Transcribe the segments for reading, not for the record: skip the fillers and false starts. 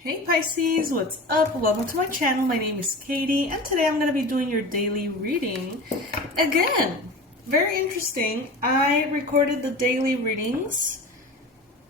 Hey Pisces, what's up? Welcome to my channel. My name is Katie, and today I'm going to be doing your daily reading again. Very interesting. I recorded the daily readings,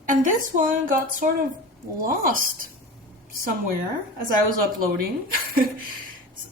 and this one got sort of lost somewhere as I was uploading,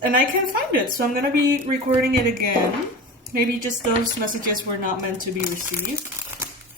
and I can't find it, so I'm going to be recording it again. Maybe just those messages were not meant to be received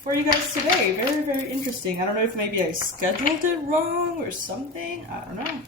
for you guys today. Very, very interesting. I don't know if maybe I scheduled it wrong or something. I don't know.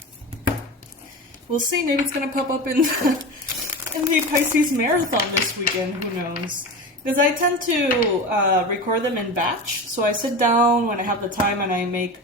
We'll see. Maybe it's gonna pop up in the Pisces marathon this weekend. Who knows? Because I tend to record them in batch. So I sit down when I have the time and I make,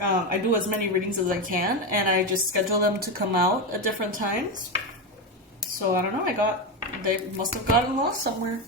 I do as many readings as I can, and I just schedule them to come out at different times. So I don't know. They must have gotten lost somewhere.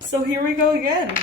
So here we go again.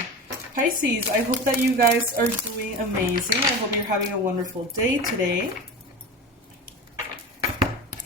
Pisces, I hope that you guys are doing amazing. I hope you're having a wonderful day today.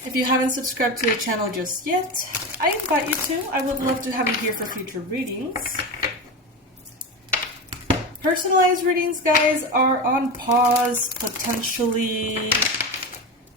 If you haven't subscribed to the channel just yet, I invite you to. I would love to have you here for future readings. Personalized readings, guys, are on pause, potentially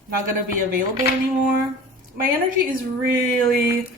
not going to be available anymore. My energy is really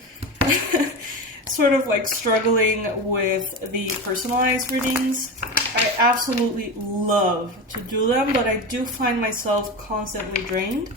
sort of like struggling with the personalized readings. I absolutely love to do them, but I do find myself constantly drained.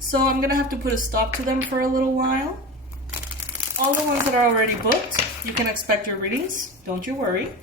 So I'm gonna have to put a stop to them for a little while. All the ones that are already booked, you can expect your readings. Don't you worry.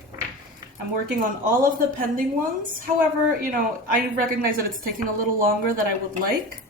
I'm working on all of the pending ones. However, you know, I recognize that it's taking a little longer than I would like.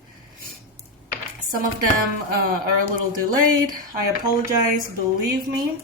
Some of them are a little delayed. I apologize. Believe me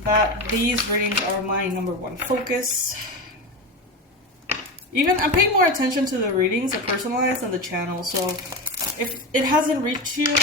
that these readings are my number one focus. Even I'm paying more attention to the readings, the personalized, and the channel. So if it hasn't reached you,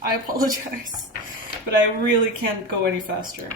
I apologize. But I really can't go any faster.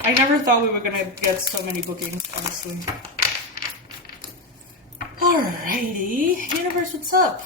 I never thought we were going to get so many bookings, honestly. Alrighty, universe, what's up?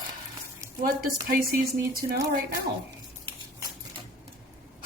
What does Pisces need to know right now?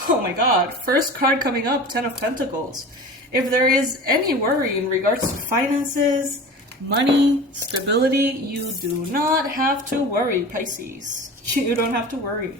Oh my god, first card coming up, Ten of Pentacles. If there is any worry in regards to finances, money, stability, you do not have to worry, Pisces. You don't have to worry.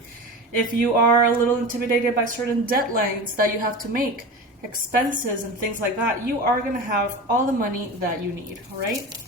If you are a little intimidated by certain deadlines that you have to make, expenses and things like that, you are going to have all the money that you need, alright?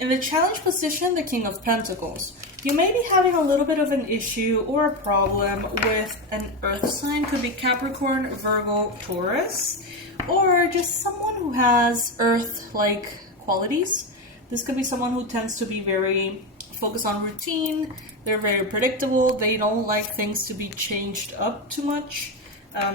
In the challenge position, the King of Pentacles. You may be having a little bit of an issue or a problem with an earth sign. Could be Capricorn, Virgo, Taurus, or just someone who has earth-like qualities. This could be someone who tends to be very focused on routine. They're very predictable. They don't like things to be changed up too much.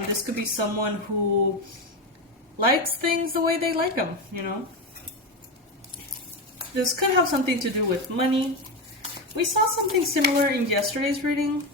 This could be someone who likes things the way they like them, you know. This could have something to do with money. We saw something similar in yesterday's reading.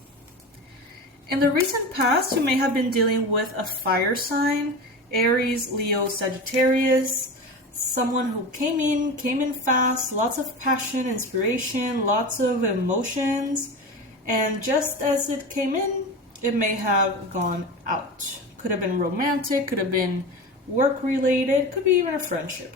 In the recent past, you may have been dealing with a fire sign, Aries, Leo, Sagittarius, someone who came in fast, lots of passion, inspiration, lots of emotions, and just as it came in, it may have gone out. Could have been romantic, could have been work-related, could be even a friendship.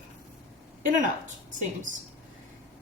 In and out, it seems.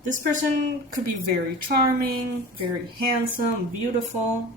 This person could be very charming, very handsome, beautiful.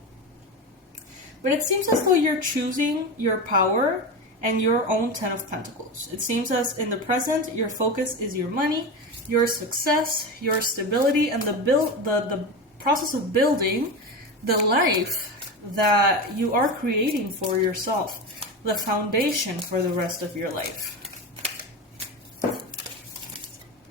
But it seems as though you're choosing your power and your own Ten of Pentacles. It seems as in the present, your focus is your money, your success, your stability, and the process of building the life that you are creating for yourself. The foundation for the rest of your life.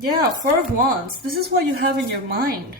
Yeah, Four of Wands. This is what you have in your mind.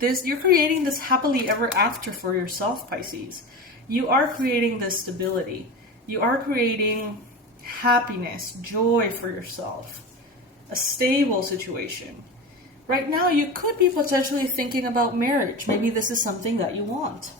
You're creating this happily ever after for yourself, Pisces. You are creating this stability. You are creating happiness, joy for yourself. A stable situation. Right now, you could be potentially thinking about marriage. Maybe this is something that you want.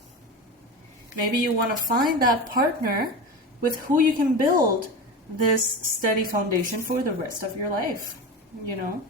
Maybe you want to find that partner with who you can build this steady foundation for the rest of your life. You know,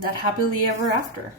that happily ever after.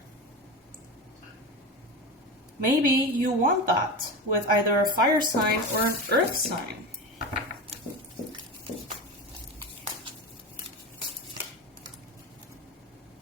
Maybe you want that with either a fire sign or an earth sign.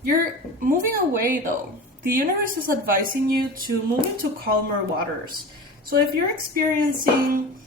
You're moving away though. The universe is advising you to move into calmer waters. So if you're experiencing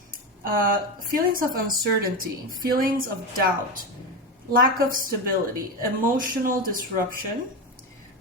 feelings of uncertainty, feelings of doubt, lack of stability, emotional disruption,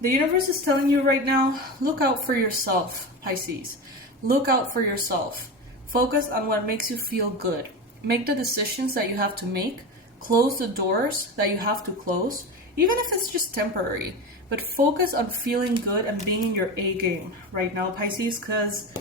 the universe is telling you right now, look out for yourself, Pisces. Look out for yourself. Focus on what makes you feel good. Make the decisions that you have to make. Close the doors that you have to close, even if it's just temporary. But focus on feeling good and being in your A game right now, Pisces, because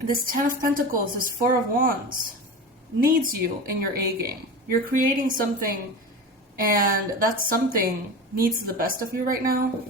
this 10 of Pentacles, this 4 of Wands, needs you in your A game. You're creating something, and that something needs the best of you right now.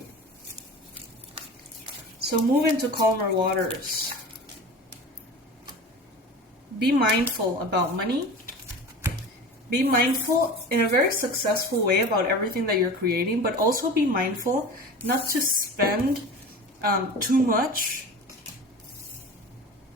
So move into calmer waters. Be mindful about money. Be mindful in a very successful way about everything that you're creating, but also be mindful not to spend too much.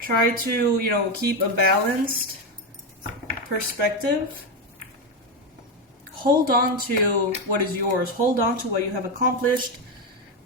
Try to, keep a balanced perspective. Hold on to what is yours. Hold on to what you have accomplished.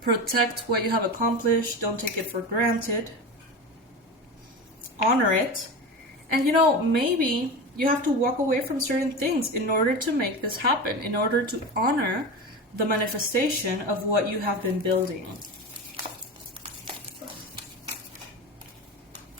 Protect what you have accomplished. Don't take it for granted. Honor it. And maybe you have to walk away from certain things in order to make this happen, in order to honor the manifestation of what you have been building.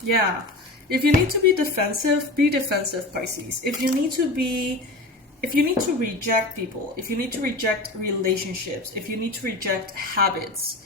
Yeah. If you need to be defensive, Pisces. If you need to reject people, if you need to reject relationships, if you need to reject habits,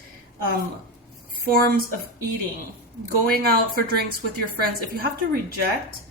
forms of eating, going out for drinks with your friends, if you have to reject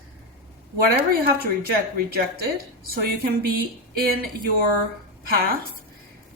whatever you have to reject it so you can be in your path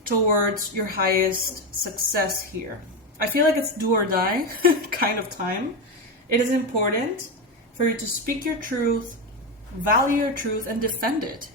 towards your highest success here. I feel like it's do or die kind of time. It is important for you to speak your truth, value your truth, and defend it.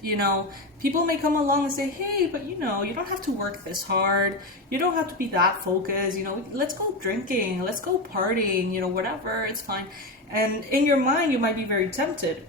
People may come along and say, hey, but you don't have to work this hard. You don't have to be that focused. Let's go drinking. Let's go partying, whatever. It's fine. And in your mind, you might be very tempted.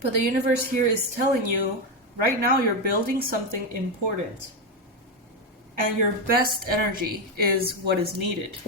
But the universe here is telling you, right now you're building something important. And your best energy is what is needed.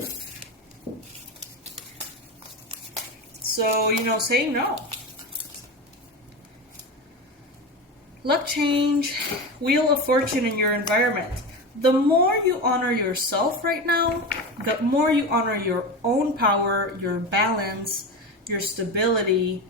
So, say no. Luck change, Wheel of Fortune in your environment. The more you honor yourself right now, the more you honor your own power, your balance, your stability,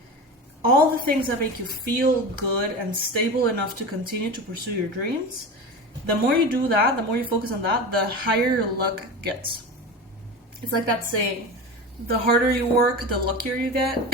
all the things that make you feel good and stable enough to continue to pursue your dreams. The more you do that, the more you focus on that, the higher your luck gets. It's like that saying, the harder you work, the luckier you get.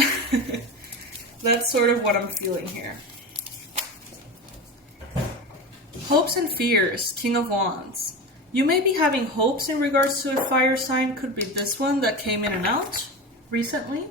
That's sort of what I'm feeling here. Hopes and fears, King of Wands. You may be having hopes in regards to a fire sign. Could be this one that came in and out recently.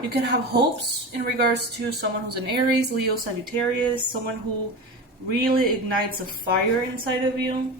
You can have hopes in regards to someone who's an Aries, Leo, Sagittarius, someone who really ignites a fire inside of you.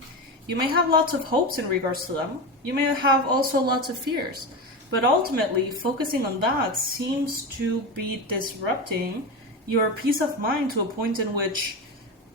You may have lots of hopes in regards to them. You may have also lots of fears. But ultimately, focusing on that seems to be disrupting your peace of mind to a point in which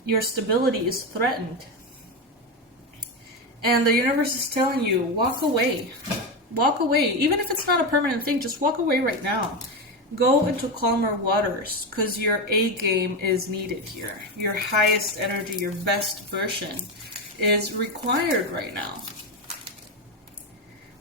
your stability is threatened. And the universe is telling you, walk away. Walk away. Even if it's not a permanent thing, just walk away right now. Go into calmer waters, because your A game is needed here. Your highest energy, your best version is required right now.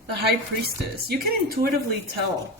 The High Priestess. You can intuitively tell.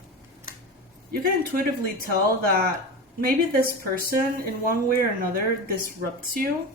You can intuitively tell that maybe this person, in one way or another, disrupts you,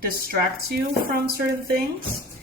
distracts you from certain things.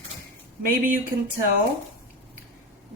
Maybe you can tell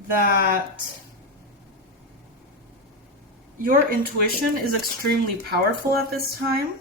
that your intuition is extremely powerful at this time.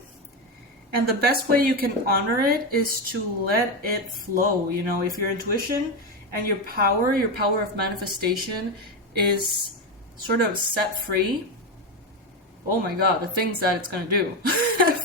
And the best way you can honor it is to let it flow. If your intuition and your power of manifestation is sort of set free, oh my God, the things that it's going to do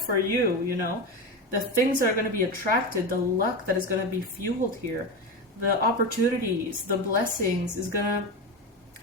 for you, the things that are going to be attracted, the luck that is going to be fueled here, the opportunities, the blessings they're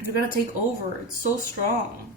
going to take over. It's so strong.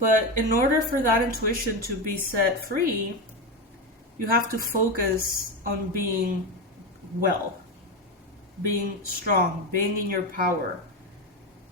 But in order for that intuition to be set free, You have to focus on being well, being strong, being in your power,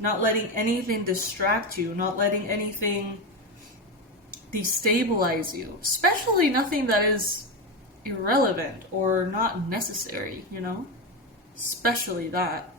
not letting anything distract you, not letting anything destabilize you, especially nothing that is irrelevant or not necessary, you know? Especially that.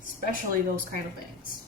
Especially those kind of things.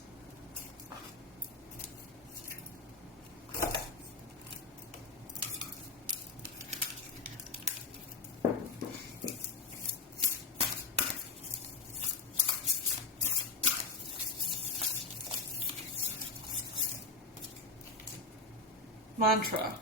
Mantra.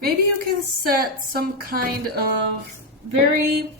Maybe you can set some kind of very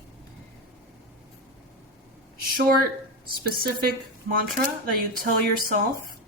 short, specific mantra that you tell yourself.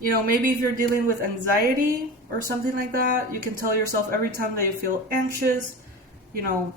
You know, maybe if you're dealing with anxiety or something like that, you can tell yourself every time that you feel anxious, you know,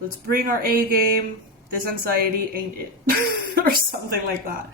let's bring our A game, this anxiety ain't it, or something like that.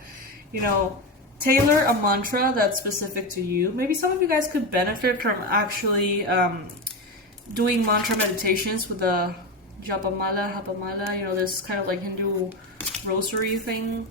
You know, tailor a mantra that's specific to you. Maybe some of you guys could benefit from actually doing mantra meditations with the japamala, hapamala, you know, this kind of like Hindu rosary thing.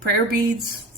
Prayer beads.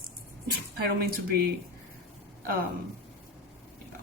I don't mean to be, you know,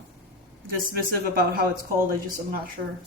dismissive about how it's called. I'm not sure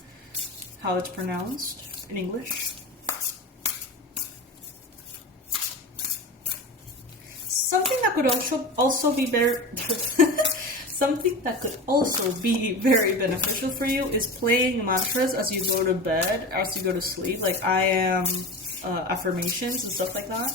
how it's pronounced in English. Something that could also be better. Something that could also be very beneficial for you is playing mantras as you go to bed, as you go to sleep, like I am affirmations and stuff like that.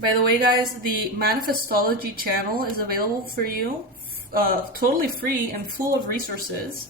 By the way, guys, the Manifestology channel is available for you, totally free and full of resources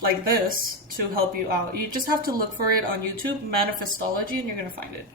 like this to help you out. You just have to look for it on YouTube, Manifestology, and you're going to find it.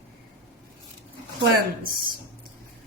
Cleanse.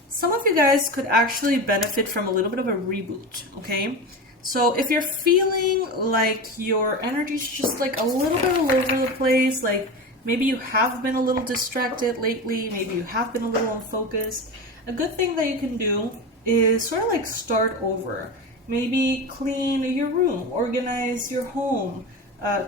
Some of you guys could actually benefit from a little bit of a reboot, okay? So if you're feeling like your energy's just like a little bit all over the place, like maybe you have been a little distracted lately, maybe you have been a little unfocused, a good thing that you can do is sort of like start over. Maybe clean your room, organize your home,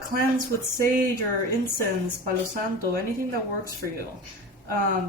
cleanse with sage or incense, palo santo, anything that works for you.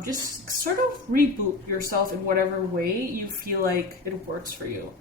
Just sort of reboot yourself in whatever way you feel like it works for you.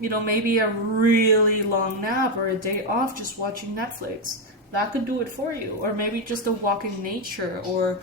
You know, maybe a really long nap or a day off just watching Netflix. That could do it for you. Or maybe just a walk in nature or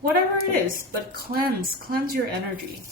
whatever it is. But cleanse your energy.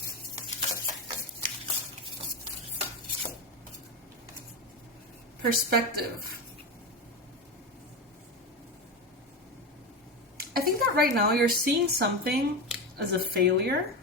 Perspective. I think that right now you're seeing something as a failure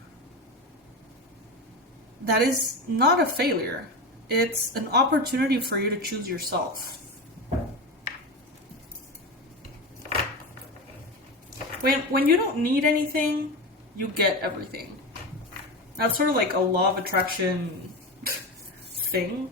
that is not a failure. It's an opportunity for you to choose yourself. When you don't need anything, you get everything. That's sort of like a law of attraction thing.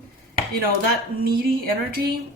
You know, that needy energy,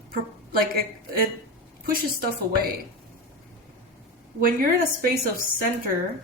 like it pushes stuff away. When you're in a space of center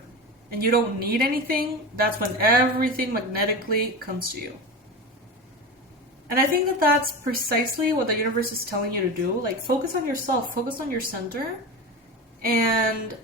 and you don't need anything, that's when everything magnetically comes to you. And I think that that's precisely what the universe is telling you to do. Like, focus on yourself, focus on your center, and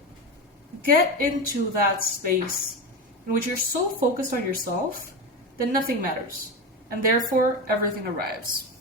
get into that space in which you're so focused on yourself that nothing matters. And therefore, everything arrives.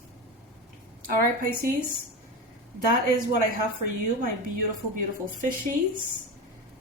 Alright, Pisces? That is what I have for you, my beautiful, beautiful fishies.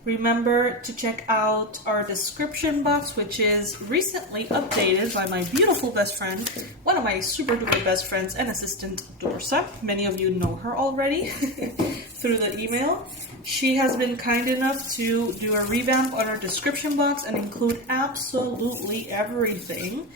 Remember to check out our description box, which is recently updated by my beautiful best friend, one of my super duper best friends and assistant, Dorsa. Many of you know her already through the email. She has been kind enough to do a revamp on our description box and include absolutely everything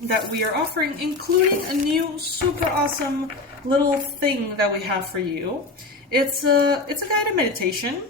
that we are offering, including a new super awesome little thing that we have for you. It's a guided meditation,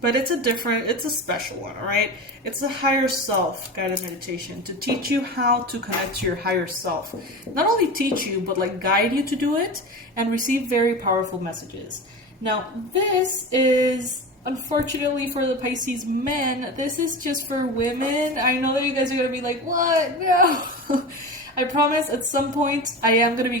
but it's a special one, all right? It's a higher self guided meditation to teach you how to connect to your higher self. Not only teach you, but like guide you to do it and receive very powerful messages. Now, this is unfortunately for the Pisces men, this is just for women. I know that you guys are going to be like, what? No. I promise at some point I am going to be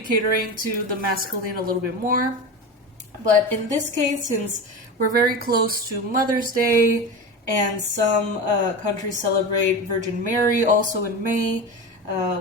catering to the masculine a little bit more. But in this case, since we're very close to Mother's Day, and some countries celebrate Virgin Mary also in May,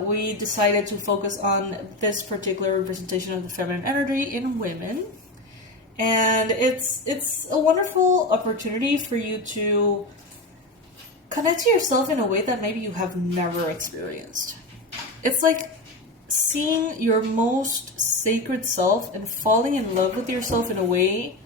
we decided to focus on this particular representation of the feminine energy in women. And it's a wonderful opportunity for you to connect to yourself in a way that maybe you have never experienced. It's like seeing your most sacred self and falling in love with yourself in a way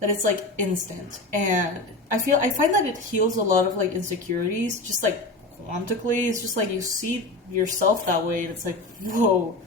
that it's like instant. And I find that it heals a lot of like insecurities, just like quantically. It's just like you see yourself that way and it's like, whoa,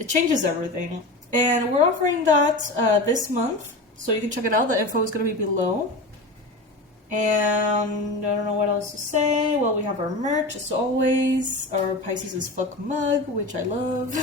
it changes everything. And we're offering that this month, so you can check it out. The info is going to be below. And I don't know what else to say. Well, we have our merch as always, our Pisces is fuck mug, which I love.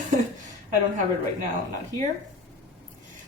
I don't have it right now, not here.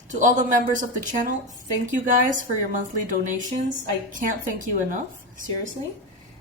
To all the members of the channel, thank you guys for your monthly donations. I can't thank you enough, seriously.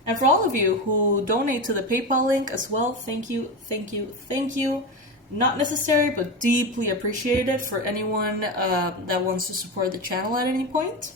And for all of you who donate to the PayPal link as well, thank you, thank you, thank you. Not necessary, but deeply appreciated for anyone that wants to support the channel at any point.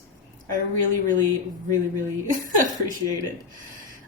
I really, really, really, really appreciate it.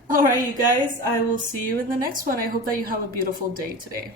Alright, you guys, I will see you in the next one. I hope that you have a beautiful day today.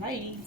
Bye.